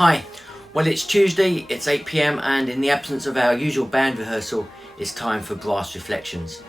Hi, well it's Tuesday, it's 8 p.m, and in the absence of our usual band rehearsal, it's time for Brass Reflections.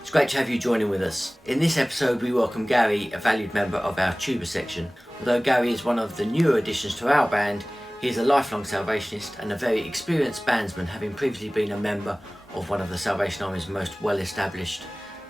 It's great to have you joining with us. In this episode we welcome Garry, a valued member of our tuba section. Although Garry is one of the newer additions to our band, he is a lifelong Salvationist and a very experienced bandsman, having previously been a member of one of the Salvation Army's most well-established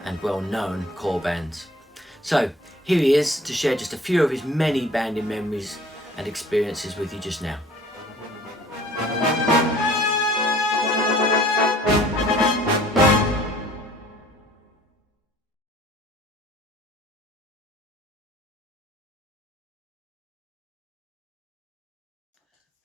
and well-known core bands. So here he is to share just a few of his many banding memories and experiences with you just now.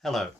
Hello.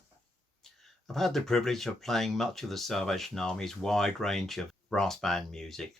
I've had the privilege of playing much of the Salvation Army's wide range of brass band music.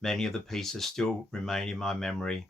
Many of the pieces still remain in my memory,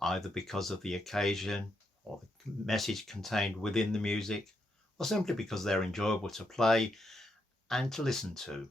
either because of the occasion or the message contained within the music, or simply because they're enjoyable to play and to listen to.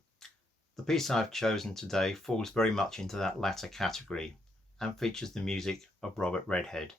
The piece I've chosen today falls very much into that latter category and features the music of Robert Redhead,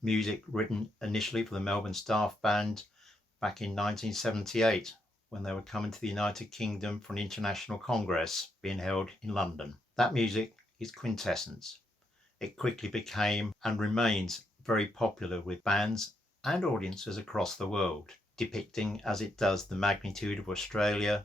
music written initially for the Melbourne Staff Band back in 1978, when they were coming to the United Kingdom for an international congress being held in London. That music is Quintessence. It quickly became and remains very popular with bands and audiences across the world, depicting as it does the magnitude of Australia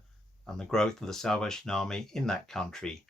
and the growth of the Salvation Army in that country,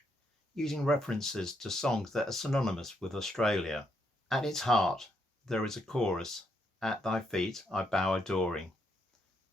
using references to songs that are synonymous with Australia. At its heart, there is a chorus, "At thy feet I bow adoring,"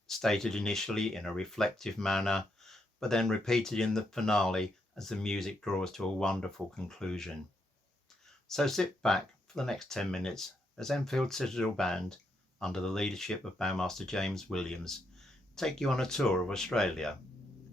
stated initially in a reflective manner, but then repeated in the finale as the music draws to a wonderful conclusion. So sit back for the next 10 minutes as Enfield Citadel Band, under the leadership of Bandmaster James Williams, take you on a tour of Australia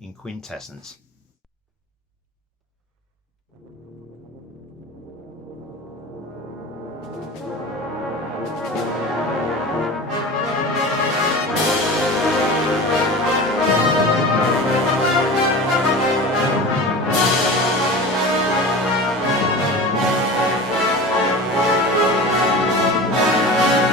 in Quintessence.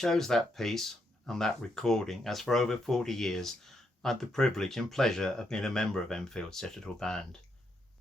chose that piece and that recording as for over 40 years I had the privilege and pleasure of being a member of Enfield Citadel Band.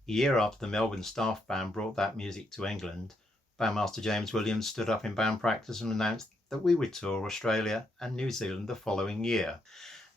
A year after the Melbourne staff band brought that music to England, Bandmaster James Williams stood up in band practice and announced that we would tour Australia and New Zealand the following year.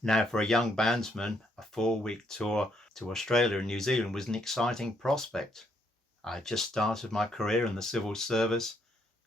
Now, for a young bandsman, a 4-week tour to Australia and New Zealand was an exciting prospect. I had just started my career in the civil service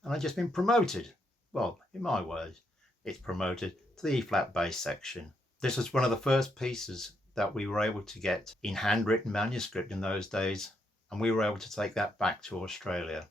and I'd just been promoted. Well, in my words, it's promoted to the E-flat bass section. This was one of the first pieces that we were able to get in handwritten manuscript in those days, and we were able to take that back to Australia.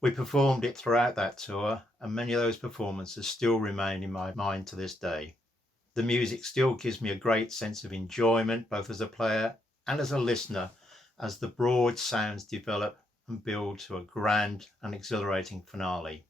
We performed it throughout that tour, and many of those performances still remain in my mind to this day. The music still gives me a great sense of enjoyment, both as a player and as a listener, as the broad sounds develop and build to a grand and exhilarating finale.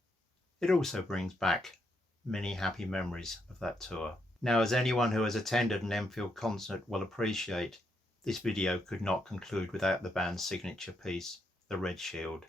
It also brings back many happy memories of that tour. Now, as anyone who has attended an Enfield concert will appreciate, this video could not conclude without the band's signature piece, the Red Shield.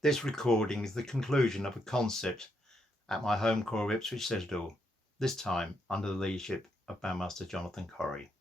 This recording is the conclusion of a concert at my home core of Ipswich Citadel, this time under the leadership of Bandmaster Jonathan Corrie.